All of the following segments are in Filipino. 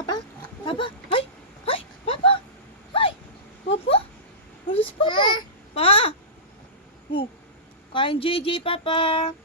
Papa? Papa? Ay! Ay! Papa! Ay! Papa? Ano si Papa? Pa! Oh, kain JJ, Papa.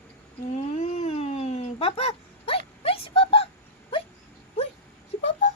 Papa! Ay! Ay, si Papa! Ay! Uy! Si Papa!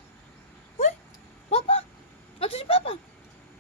Uy! Papa! Ano si Papa?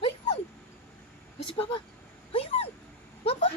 Ayun! Ay, si Papa! Ayun! Papa!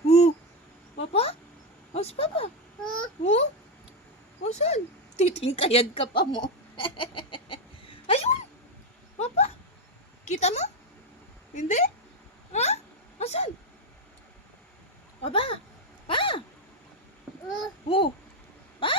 Oh! Papa? Ano si Papa? Oh? Oh, saan? Titingkayad ka pa mo. Ayun! Papa! Kita mo? Hindi? Ha? Asan? Papa! Pa! Oh! Pa!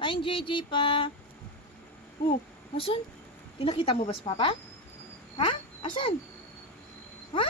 Kain JJ pa. Oh! Asan? Tinakita mo ba si Papa? Ha? Asan? Ha?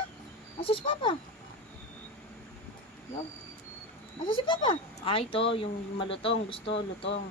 Asan si Papa? Yo. Asan si Papa? Ah, ito. Yung malutong. Gusto, lutong.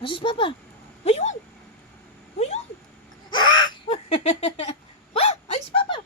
Asan si Papa? Ayun! Ayun! Pa! Ay, si Papa!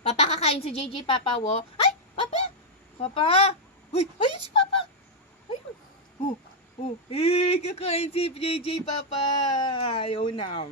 Papa, kakain si JJ, Papa, wo. Ay! Papa! Papa! Uy! Ayun si Papa! Ayun! Oh! Oh! Eh! Kakain si JJ, Papa! Ayaw na.